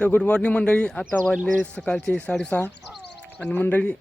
तर good morning मंडळी. आता वाजले सकाळचे 6:30 आणि मंडळी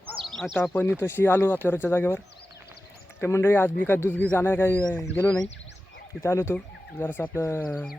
आता आपण तशी आलो आपल्या रोजच्या जागेवर. तर मंडळी आज मी काय दूध जाणार काही गेलो नाही, इथं आलो तो जरासं आपलं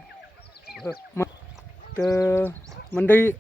तर मंडळी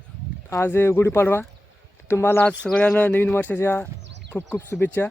आज गुढीपाडवा. तुम्हाला आज सगळ्यांना नवीन वर्षाच्या खूप खूप शुभेच्छा.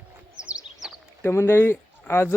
तर मंडळी आज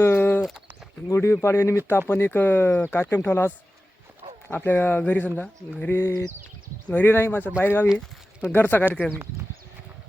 गुढीपाडव्यानिमित्त आपण एक कार्यक्रम ठेवला आज आपल्या घरी. समजा घरी नाही, माझं बाहेरगावी आहे, पण घरचा कार्यक्रम आहे.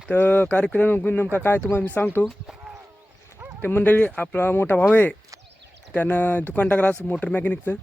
तर कार्यक्रम नेमका काय तुम्हाला मी सांगतो. ते मंडळी आपला मोठा भाऊ आहे, त्यानं दुकान टाकलं आज मोटर मेकॅनिकचं.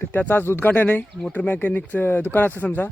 तर त्याचं आज उद्घाटन आहे मोटर मेकॅनिकचं दुकानाचं. समजा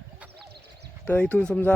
तर इथून समजा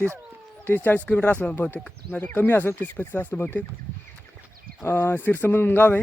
30-40 किलोमीटर असलं बहुतेक, नाही तर कमी असेल, 30-35 असलं बहुतेक. सिरसम म्हणून गाव आहे,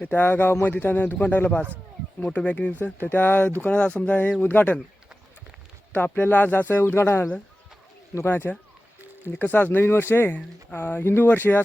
तर त्या गावामध्ये त्यानं दुकान टाकलं आज मोटर मेकॅनिकचं. तर त्या दुकानात समजा हे उद्घाटन. तर आपल्याला आज जायचं उद्घाटन आलं दुकानाच्या. म्हणजे कसं आज नवीन वर्ष आहे, हिंदू वर्ष आहे आज.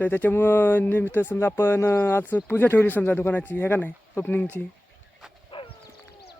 तर त्याच्यामुळं निमित्त समजा आपण आज पूजा ठेवली समजा दुकानाची, आहे का नाही, ओपनिंगची.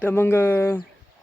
तर मग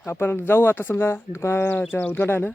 आपण जाऊ आता समजा दुकानाच्या उद्घाटनाला.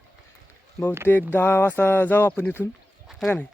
बहुतेक 10 वाजता जाऊ आपण इथून, आहे का नाही.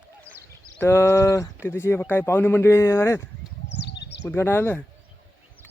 तर ते त्याची काही पाहुणे मंडळी येणार आहेत उद्घाटनाला,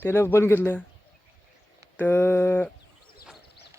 त्याला बोलून घेतलं. तर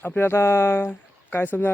आपल्याला आता काय समजा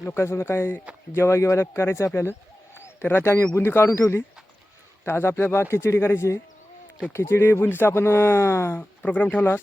लोकांना समजा काय जेवायला करायचं आपल्याला. तर रात्री आम्ही बुंदी काढून ठेवली. तर आज आपल्याला खिचडी करायची आहे. तर खिचडी बुंदीचा आपण प्रोग्राम ठेवला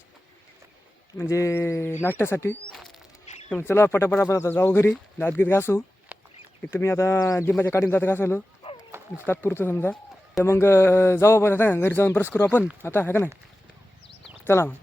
म्हणजे नाश्त्यासाठी. तर मग चला पटापट आपण आता जाऊ घरी, दातगीत घासू. एक तर मी आता जिमाच्या काढून दात घासवलं तात्पुरतं समजा. तर मग जाऊ आपण आता घरी, जाऊन ब्रश करू आपण आता, आहे का नाही. चला मग.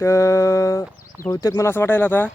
तर बहुतेक मला असं वाटायला आता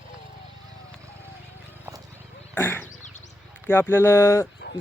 की आपल्याला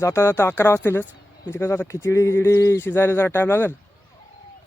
जाता जाता 11 वाजतीलच. म्हणजे कसं आता खिचडी शिजायला जरा टाईम लागेल.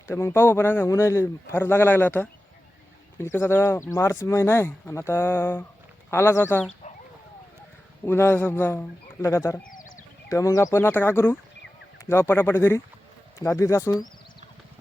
तर मग पाहू आपण, उन्हाळी फार जागा लागला आता. म्हणजे कसं आता मार्च महिना आहे आणि आता आलाच आता उन्हाळा समजा लगातार. तर मग आपण आता काय करू, जाऊ पटापट घरी, दादगीत घासून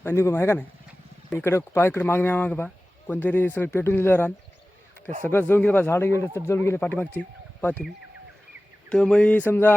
निघू, आहे का नाही. इकडं इकडं मागे बा कोणतरी सगळं पेटून दिलं रान. तर सगळं जळून गेलं बा, झाडं गेलं तर जळून गेले पाठीमागची पाहते मी. तर मग समजा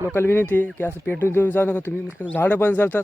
लोकांना विनंती आहे की असं पेटून देऊन जाऊ नका तुम्ही. म्हणजे झाडं पण जळतात,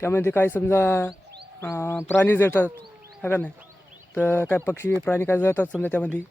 त्यामध्ये काही समजा प्राणी जळतात, आहे का नाही. तर काय पक्षी प्राणी काय जळतात समजा त्यामध्ये.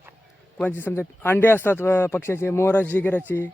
कोणाची समजा अंडे असतात पक्ष्याचे, मोराची, गिराची,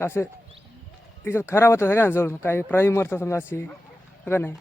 असं त्याच्यात खराब होतं, आहे का नाही, जळून काही प्राणी मरतात समजा असे, आहे का नाही.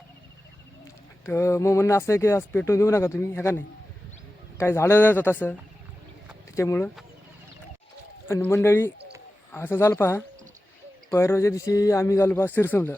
तर मग म्हणणं असं आहे की असं पेटून देऊ नका तुम्ही, आहे का नाही. काही झाडं जळतात असं त्याच्यामुळं. आणि मंडळी असं झालं पहा, परवाच्या दिवशी आम्ही झालो पहा सिरसमला.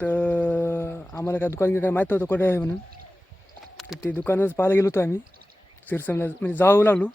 तर आम्हाला काय दुकान काय माहीत नव्हतं कुठे आहे म्हणून. तर ते दुकानच पाहायला गेलो होतो आम्ही सिरसमला, म्हणजे जाऊ लागलो.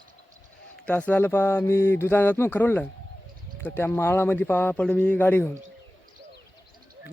तर असं झालं पहा, मी दुकानात जात खरवलं. तर त्या माळामध्ये पडलो मी गाडी घेऊन.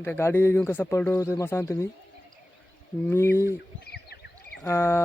त्या गाडी घेऊन कसा पडलो तर मला सांगतो मी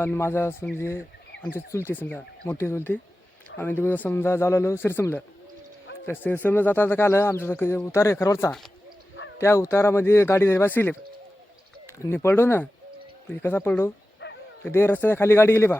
माझा म्हणजे आमच्या चुलती समजा मोठी चुलती, आम्ही तिकडं समजा जाऊ लागलो सिरसमला. तर सिरसमला जाता काय आलं, आमचा उतार आहे खरवडचा, त्या उतारामध्ये गाडी झाली बा स्लिप आणि पडलो ना. म्हणजे कसा पडलो तर ते रस्त्याच्या खाली गाडी गेली बा.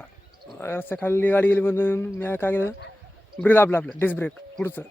रस्त्याखाली गाडी गेली म्हणून मी काय केलं, ब्रेक दाबलं, आपलं डिस्क ब्रेक पुढचं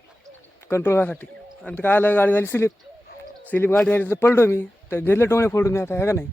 कंट्रोल करायसाठी. आणि ते काय आलं, गाडी झाली स्लिप गाडी झाली तर पडलो मी. तर घेतलं टोळे फोडून मी आता, आहे का नाही.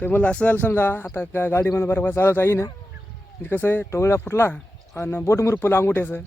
तर मला असं झालं समजा आता गाडी मला बरोबर चालवता येईन. म्हणजे कसं आहे, टोळा फुटला आणि बोट मुरपलं अंगुठ्याचं.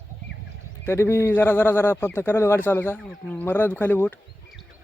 तरी मी जरा प्रयत्न करायला गाडी चालवायचा, मरा दुखायला बोट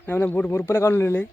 नाही, बोट मुरपलं काढून लिहिलं आहे.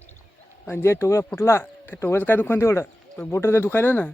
आणि जे टोळा फुटला त्या टोळ्याचं काय दुखन तेवढं, पण बोटं ते दुखायलं ना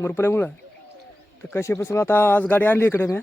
मुरपल्यामुळं. तर कशीपासून आता आज गाडी आणली इकडे मी,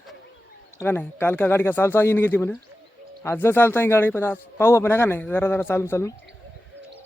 का नाही. काल का गाडी का चालता येईन घेते म्हणे, आज जर चालता येईन गाडी, पण आज पाहू आपण, आहे का नाही. जरा चालून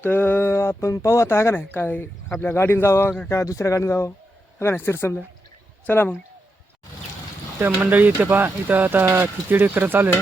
तर आपण पाहू आता, आहे का नाही, काय आपल्या गाडीनं जावं का दुसऱ्या गाडीनं जावं, आहे का नाही सिरसमला. चला मग. तर मंडळी इथे पहा, इथं आता खिचडी करत चालू आहे,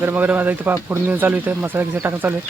गरम माझा इथं पहा फोडणी चालू आहे. इथं मसाला किती टाकणं चालू आहे.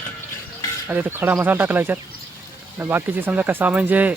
आता इथं खडा मसाला टाकला याच्यात. बाकीचे समजा काय सामान जे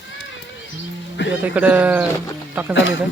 आता इकडं टाकणं चालू आहे.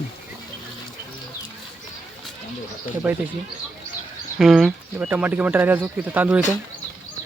हे पाहिजे त्याची टमाटे किंवा राहिला जो तिथं तांदूळ येतं.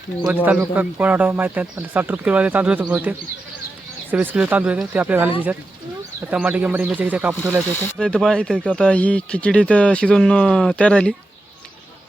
कोणते तांदूळ कोणाला माहीत नाहीत, पण 60 रुपये किलो तांदूळ येतो बहुतेक. 26 किलो तांदूळ येतं ते आपल्याला घालायचे याच्यात. टमाटे गिमाटे मिरच्या कापून ठेवल्या इथं. इथं पहा इथं आता ही खिचडी इथं शिजवून तयार झाली.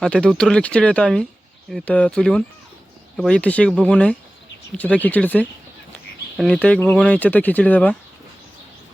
आता इथं उतरवली खिचडी येतं आम्ही इथं चुलीहून. बघा इथे एक बघून आहे इथं खिचडीचे आणि इथं एक बघून आहे इथं तर खिचडीचं बा.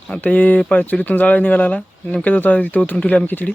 आता हे पाय चुलीतून जाळा निघाला नेमक्याच होता इथं उतरून ठेवली आम्ही खिचडी.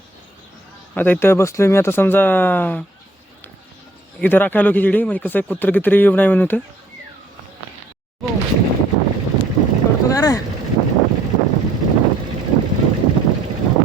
आता इथं बसलो मी. आता समजा इथं राखायलो खिचडी म्हणजे कसं कुत्र कित्री येऊ नाही म्हणून इथं करतो का रे.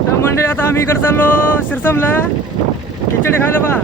तर मंडळी आता आम्ही इकडे चाललो शिरसमला खिचडी खायला बा.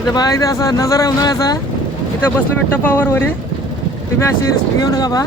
इथं बा इथं असा नजारा उन्हाळ्याचा. इथं बसलो मी टपावर वरी. तुम्ही अशी रिस्क घेऊ नका बा.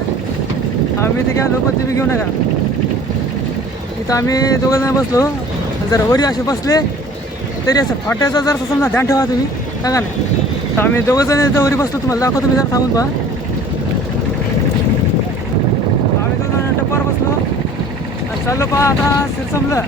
आम्ही इथे घ्या लोक तुम्ही घेऊ नका. इथं आम्ही दोघं जण बसलो. जर वरी असे बसले तरी असं फाट्याचा जर समजा ध्यान ठेवा तुम्ही सांगा ना. तर आम्ही दोघं जण इथं वरी बसलो. तुम्हाला दाखवतो तुम्ही जर थांबून पहा. आम्ही दोघं टप्पावर बसलो आणि चाललो पहा आता शिरसमलं.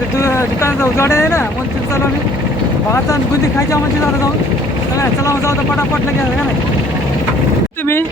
ते दुकानाचा उजाडे आहे ना म्हणून तिथं चालू आम्ही. भात आणि बुंदी खायच्या म्हणजे जाऊ जाऊन सांगा चला जाऊ तर पटापट घ्या सांगा नाही. तुम्ही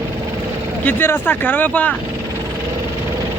किती रस्ता खराब पहा.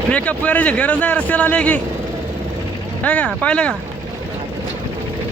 मेकअप करायची गरज नाही रस्त्याला आले की आहे का पाहिलं का.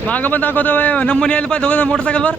मागं पण दाखवतो नंबर यायला पाहिजे दोघं मोटरसायकलवर.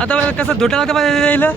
आता कसं धुट्या लागतं पाहिजे यायला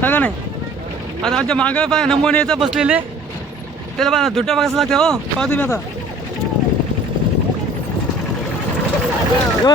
सांगा नाही. आता आमच्या मागं पाय नंबर यायचं बसलेले त्याला पाहा धुट्या बघायचं लागते. हो पाहा तुम्ही आता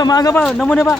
मागं पहा नमुने पहा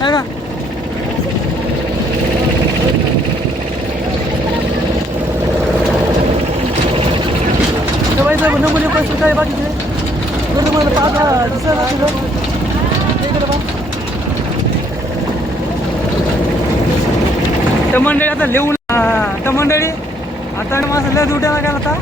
आहे का. नमुने पैसे काय बाकीचे मला पाहता दिसायला तर मंडळी आता लिहून तर मंडळी आता माझं लय उठायला गेला आता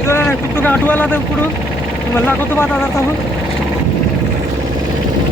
इकडं टुकटुक आठवायला तर पुढून तुम्हाला दाखवतो बा आता सांगून.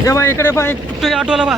जेव्हा इकडे पहा एक टुकटुकी आठवाला बा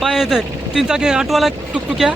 पाय येत आहे 3 चाकी आठवाला टुकटुक्या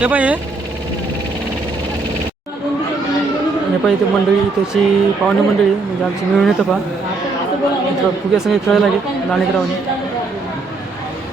हे पाय हे पाहिजे मंडळी त्याची पाहुणे मंडळी म्हणजे आमची मिळून येतं पहा. फुग्यासंग खेळायला लागेल लाणेकरावनी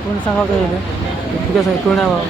कोण सांगा काय येईल फुग्यासंग खेळून आहे बाबा.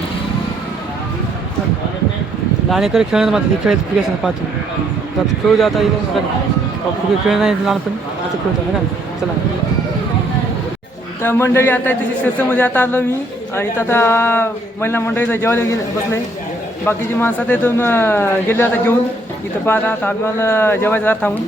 लाणेकर खेळणं मात्र खेळायचं फुग्यासंग पाहतो. आता खेळू द्या आता येईल फुगे खेळ नाही लहानपणी आता खेळतो आहे का. चला तर मंडळी आता त्याची शिरसमध्ये आता आलो मी आणि इथं आता महिला मंडळीचा जेवायला गेले बसले. बाकीची माणसं तिथून गेले आता जेवून. इथं पाहता आता आम्हाला जेवायचं जरा थांबून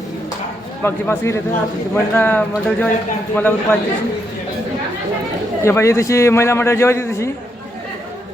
बाकी माणसं गेले तर महिला मंडळ जेवायची मला पाहिजे तशी हे पाहिजे तशी महिला मंडळ जेवायची तशी.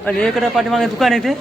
आणि इकडं पाठीमागे दुकान आहे ते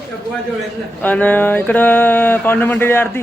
आणि इकडं पाहुणे मंडळी आरती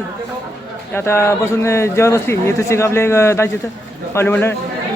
आता बसून जेवण बसती. हे तशी आपले दायची तर पाहुणे मंडळ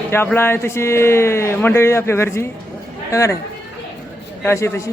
हे आपला आहे तशी मंडळी आपल्या घरची का नाही अशी तशी.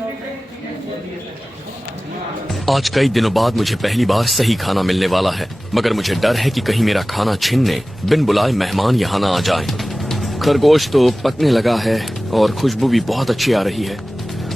आज कई दिनों बाद मुझे पहली बार सही खाना मिलने वाला है, मगर मुझे डर है कि कहीं मेरा खाना छीनने बिन बुलाए मेहमान यहाँ ना आ जाएं। खरगोश तो पकने लगा है और खुशबू भी बहुत अच्छी आ रही है,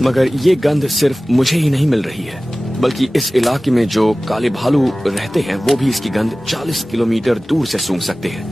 मगर ये गंध सिर्फ मुझे ही नहीं मिल रही है, बल्कि इस इलाके में जो काले भालू रहते हैं वो भी इसकी गंध 40 किलोमीटर दूर से सूंघ सकते हैं।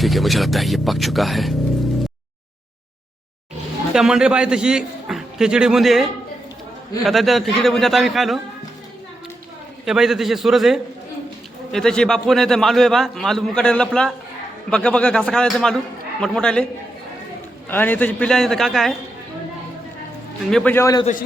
ठीक है, मुझे लगता है ये पक चुका है। त्या मंडळी पाहिजे तशी खिचडी बुंदी आहे. आता त्या खिचडी बुंदी आता आम्ही खायलो. हे बाई तशी सूरज आहे. हे तशी बापू नाही तर मालू आहे बा. मालू मुकाट्याला लपला बघा बघा घासा खायला मालू मोठमोठाले. आणि तशी पिल्या आणि काका आहे. मी पण जेवायला होतो तशी.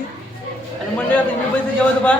आणि मंडळी आता मी पण जेवायचो बा.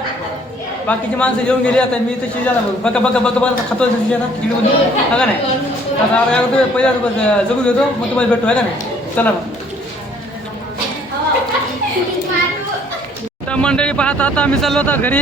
बाकीची माणसं जेवून गेली. आता मी तशी झाला बघा बघा बघा बघा खातो तशी आता खिचडी बुंदी का नाही. आता काय करतो पहिला जगून घेतो मग तुम्हाला भेटतो आहे का नाही. चला मग तर मंडळी पाहता आता आम्ही चाललो होता घरी.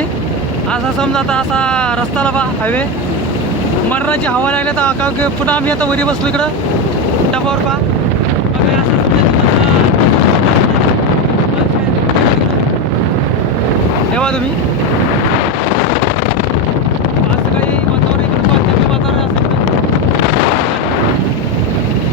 असा समजा आता असा रस्त्याला बा हायवे मरणाची हवा लागली तर का की पुन्हा आम्ही आता वरी बसलो इकडं टपावर पा. तेव्हा तुम्ही असं काही वातावरण इकडं वातावरण असतं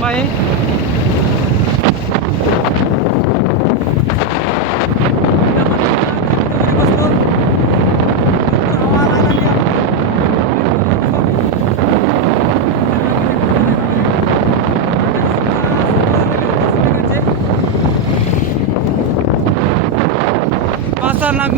बाय.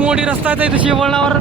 मोठी रस्ता आहे तशी वळणावर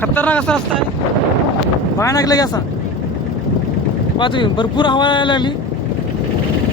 खतरनाक असा रस्ता आहे भयानक लगे असा पहा तुम्ही भरपूर हवा यायला लागली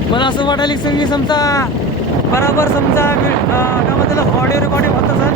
मला असं वाटायला की सगळी समजा बराबर समजा काय म्हणतात ऑडिओ रेकॉर्डिंग होतं सर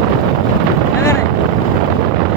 नाही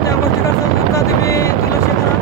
त्या गोष्टीकडे समजा तुम्ही दुर्लक्ष करा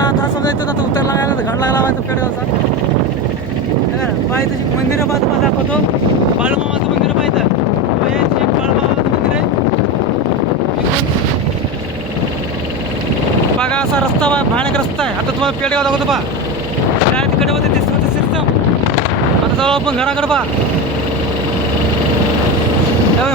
आता समजायचं आता उतर लागायला घाट लागला पाहिजे पेडगावचा पाहिजे तशी मंदिरं पाहतो मला दाखवतो बाळूमामाचं मंदिर पाहिजे बाळूमामाचं मंदिर आहे बघा असा रस्ता भयानक रस्ता आहे आता तुम्हाला पेडगाव दाखवतो पहा काय तिकडे होते ते सिस्टम आता जवळ आपण घराकडे पहा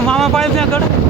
मामा पाहिजे त्याकडं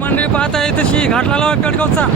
मंदिर पाहत आहे तशी घाट लागला पेडगावचा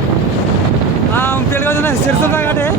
हा पेडगावचा नाही सिरसमचा घाट आहे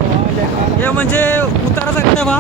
हे म्हणजे उताराचा घाट आहे बा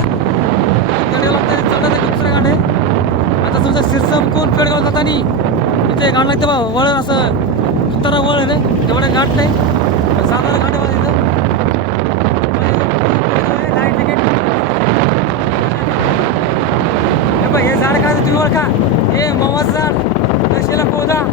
पेडगाव चढाचा दुसरा घाट आहे आता तुमचा सिरसम कोण पेडगाव जाताना इथे घाट लागते बा वळ असं खतरा वळ आहे तेवढं घाट नाही साधारण घाट आहे बा तिथं लाईट तिकीट हे बघ हे झाड काय तुम्ही ओळखा हे मवाचं झाड कशीला पौधा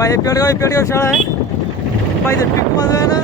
पाहिजे पेडगाव शाळा आहे पाहिजे पीक माझं आहे ना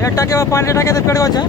या टाक्या पाणी टाक्याचं पेडगावच्या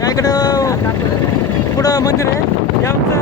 या इकडं पुढं मंदिर आहे हे आमचं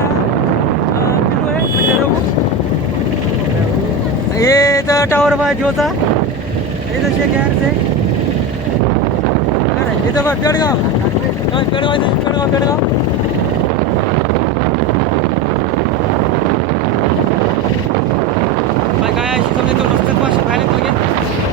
पिलू आहे म्हणजे रघु हे तर टावर बा जिओचा हे तर शेक आहे इथं बा पेडगाव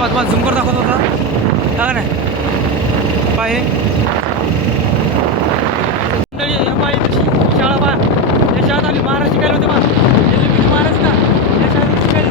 तुम्हाला झुंबर दाखवत होता हा नाही पाय शाळा पा या शाळेत आम्ही महाराज शिकायला होते बा महाराज का या शाळेत शिकायला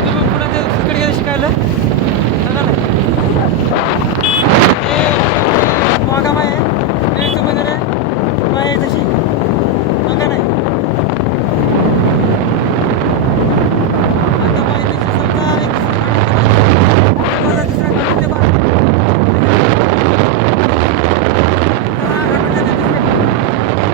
तुम्ही पुढे ते तिकडे गेले शिकायला हे वाघामा आहे देवीचं मंदिर आहे पाय तशी नका नाही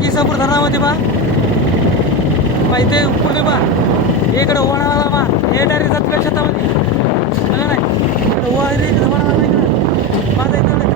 किसापूर धरणामध्ये बा इथे पुढे बा इकडे ओढाला बा हे डायरेक्ट जात शेतामध्ये नाही वळाला नाही माझा इकडे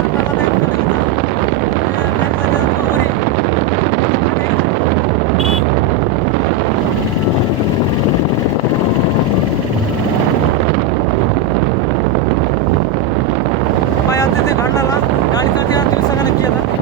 आता ते भांडणाला गाडी चालते तुम्ही सगळं नक्की आता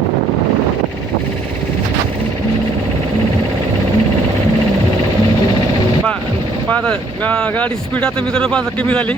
गाडी स्पीड आता मित्र पाच कमी झाली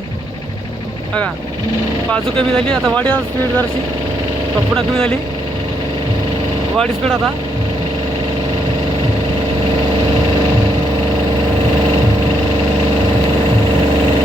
बघा बाजू कमी झाली आता वाडी स्पीड जराशी पुन्हा कमी झाली वाडी स्पीड आता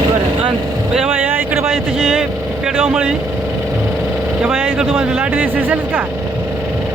बरं आणि या इकडे पाहिजे तशी पेडगावमळी हे बघा इकडे तुम्हाला लाईट दिसेल का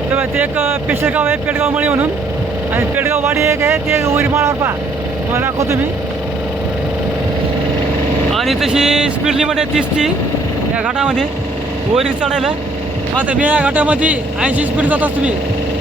तेव्हा ते एक स्पेशल गाव आहे पेडगावमळी म्हणून आणि पेडगाव वाडी एक आहे ते उरी माळावर पहा तुम्हाला दाखवतो मी आणि तशी स्पीड लिमिट आहे 30ची या घाटामध्ये वरी चढायला. आता मी या घाटामध्ये 80 स्पीड जात असतो मी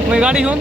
मग गाडी घेऊन.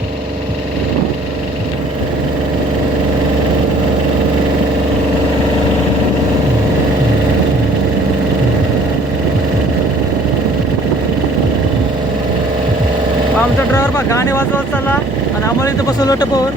आमचा ड्रायव्हर बा गाणे वाजवत चालला आणि आम्हाला इथं बसवलं टपावर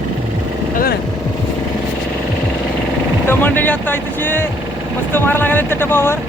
आहे ना. तर मंडळी आता इथे मस्त मारा लागायला त्या टपावर.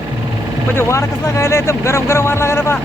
म्हणजे वार कसं लागायला एकदम गरम गरम वार लागायला बा.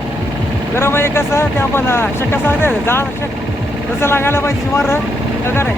गरम आहे कसं ते आम्हाला शक्य सांगते जाळ कसं लागायला पाहिजे मार का नाही.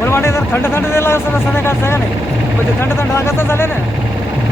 मला वाटतं जर थंड थंड द्यायला असं संध्याकाळचं का नाही. म्हणजे थंड थंड लागायचं झालं ना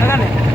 का नाही.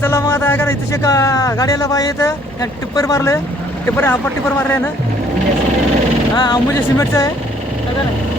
चला मग आता का नाही तसे का गाडीला पाहिजे तर टिप्पर मारलं. टिप्पर हा टिप्पर मारले ना. हां अंबुजा सिमेंटचं आहे का नाही.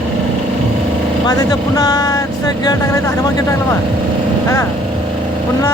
माझं इथं पुन्हा दुसरं गिअर टाकलं तर हनुमान गिअर टाकलं बा. हां पुन्हा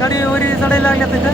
गाडी वरी चढायला लागल्या तिथं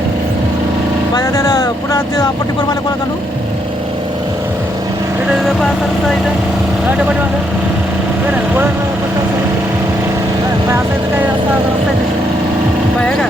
माझ्या त्याला पुन्हा ते आपण टिप्पर मारलं कोणा काढू तिथं पाच रस्ता इथं गाडी पाठी माझं असं इथं काही असा रस्ता आहे आहे का.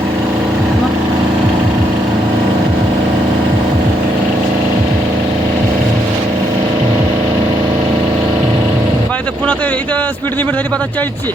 पाहिजे पुन्हा तर इथं स्पीड लिमिट झाली आता 40ची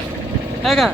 आहे का.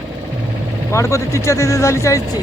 वाढकोती 30च्या तिथे झाली 40ची.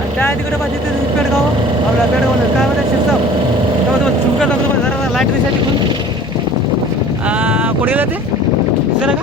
आणि त्या तिकडे पाहिजे तिथे पेडगाव आपला पेडगाव काय म्हणतात शिरसाव तेव्हा तुम्हाला झुमकर लागतो जरा लाईट दिसायची पुढे जाते दिसलं का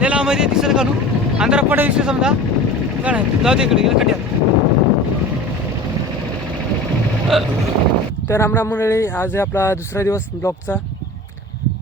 तेलामध्ये दिसलं काढू अंधारा पडे दिसते समजा का नाही. जाऊ दे इकडे खड्ड्यात. तर रामराम मंडळी आज आहे आपला दुसरा दिवस ब्लॉगचा.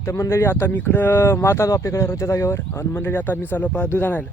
तर मंडळी आता मी इकडं मात आलो आपल्याकडे रोजच्या जागेवर. आणि मंडळी आता मी चालू पा दूध आणायला.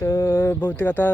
तर बहुतेक आता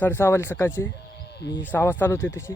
6:30 वाजले सकाळची. मी 6 वाजता आलो होते तशी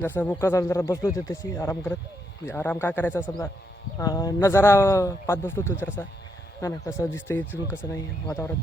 जसं मोकळा चालून जरा बसलो होते तशी आराम करत. म्हणजे आराम काय करायचा समजा नजारा पाहत बसलो होतो जरासा हा ना. कसं दिसतं इथून कसं नाही वातावरण.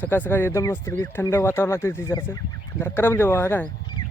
सकाळ सकाळी एकदम मस्त थंड वातावरण लागते तिथे जरासं जरा करम देवा का नाही.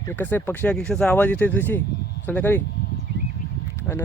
हे कसं पक्षी गिक्षाचा आवाज येते तशी संध्याकाळी. आणि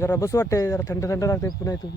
जरा बसू वाटते जरा थंड थंड लागते पुन्हा इथून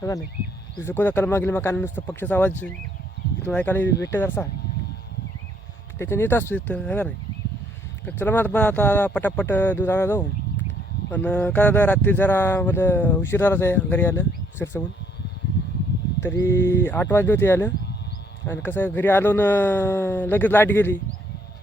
का नाही. जसं कोणता कलमा गिलमा काय नुसतं पक्षाचा आवाज इथून ऐकायला भेटते जरासा त्याच्याने येत असतो तिथं का नाही. तर चला मग आता पटापट दूध आणायला जाऊ. पण काय आता रात्री जरा मला उशीर झालाच आहे घरी आलं सिरसवून. तरी 8 वाजले होते आलं. आणि कसं घरी आलो ना लगेच लाईट गेली.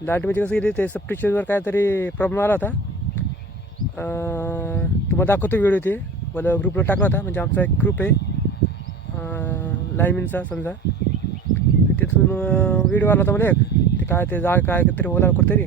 लाईट म्हणजे कसं गेली ते सबस्टेशनवर काहीतरी प्रॉब्लेम आला होता. तुम्हाला दाखवतो व्हिडिओ ते मला ग्रुपला टाकला होता. म्हणजे आमचा एक ग्रुप आहे लाईनमॅनचा समजा. तिथून व्हिडिओ आला होता मला एक ते काय ते जाग काय तरी ओला कुठतरी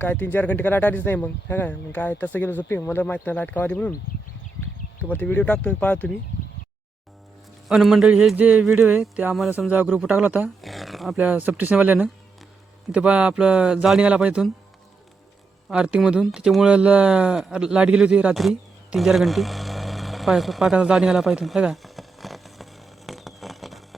काय 3-4 घंटे काय लाईट आलीच नाही. मग काय मग काय तसं गेलं झोपी मला माहीत नाही लाईट का आली म्हणून. तुम्हाला ते व्हिडिओ टाकतो पाहा तुम्ही. आणि मंडळी हे जे व्हिडिओ आहे ते आम्हाला समजा ग्रुपवर टाकला होता आपल्या सबस्टेशनवाल्यानं. इथे पा आपलं जाळ निघाला पाहिजे इथून आर्थिंगमधून. त्याच्यामुळं लाईट गेली होती रात्री 3-4 घंटे. पाटाचा जाळ निघाला पाहिजे इथून का.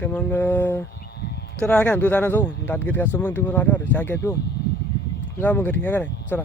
तर मग चला काय दूध आणा जाऊ दात घेत घासू मग तिकडून आल्यावर चहा घ्या पिऊ जाऊ मग घरी काय चला.